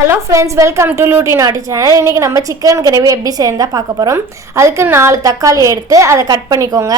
Hello friends, welcome to லூட்டி நாட்டி channel. இன்றைக்கி நம்ம சிக்கன் கிரேவி எப்படி செய்யறதா பார்க்க போகிறோம். அதுக்கு 4 தக்காளி எடுத்து அதை கட் பண்ணிக்கோங்க.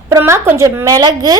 அப்புறமா கொஞ்சம் மிளகு,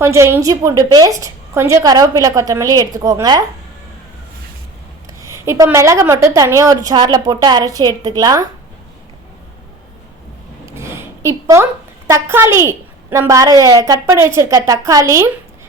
கொஞ்சம் இஞ்சி பூண்டு பேஸ்ட், கொஞ்சம் கருவேப்பிலை கொத்தமல்லி எடுத்துக்கோங்க. இப்போ மிளகை மட்டும் தனியாக ஒரு ஜாரில் போட்டு அரைச்சி எடுத்துக்கலாம். இப்போ தக்காளி நம்ம கட் பண்ணி வச்சுருக்க தக்காளி,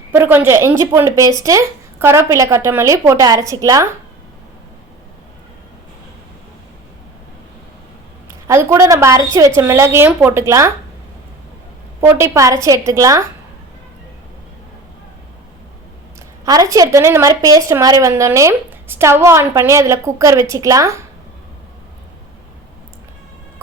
அப்புறம் கொஞ்சம் இஞ்சி பூண்டு பேஸ்ட்டு, கருவேப்பிலை கொத்தமல்லி போட்டு அரைச்சிக்கலாம். அது கூட நம்ம அரைச்சி வச்ச மிளகையும் போட்டுக்கலாம். போட்டு இப்போ அரைச்சி எடுத்துக்கலாம். அரைச்சி எடுத்தோடனே இந்த மாதிரி பேஸ்ட் மாதிரி வந்தோடனே ஸ்டவ் ஆன் பண்ணி அதில் குக்கர் வச்சுக்கலாம்.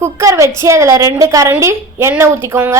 குக்கர் வச்சு அதில் 2 கரண்டி எண்ணெய் ஊற்றிக்கோங்க.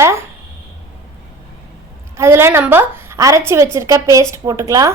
அதில் நம்ம அரைச்சி வச்சுருக்க பேஸ்ட் போட்டுக்கலாம்.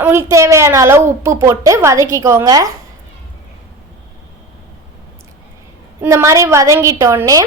உங்களுக்கு தேவையான அளவு உப்பு போட்டு வதக்கிக்கோங்க. இந்த மாதிரி வதங்கிட்டோடனே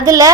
அதில்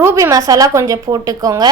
ரூபி மசாலா கொஞ்சம் போட்டுக்கோங்க.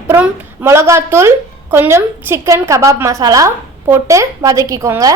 அப்புறம் மிளகாத்தூள், கொஞ்சம் சிக்கன் கபாப் மசாலா போட்டு வதக்கிக்கோங்க.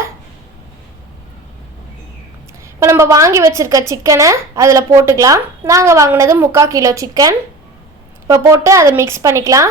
இப்போ நம்ம வாங்கி வச்சுருக்க சிக்கனை அதில் போட்டுக்கலாம். நாங்கள் வாங்கினது 3/4 கிலோ சிக்கன். இப்போ போட்டு அதை மிக்ஸ் பண்ணிக்கலாம்.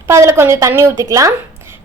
இப்போ அதில் கொஞ்சம் தண்ணி ஊற்றிக்கலாம்.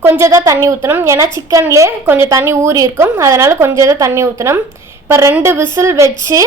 கொஞ்சம் தான் தண்ணி ஊற்றணும், ஏன்னா சிக்கன்லேயே கொஞ்சம் தண்ணி ஊறி இருக்கும், அதனால் கொஞ்சம் தான் தண்ணி ஊற்றணும். இப்போ 2 விசில் வச்சு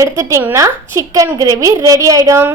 எடுத்துட்டிங்கன்னா சிக்கன் கிரேவி ரெடி ஆகிடும்.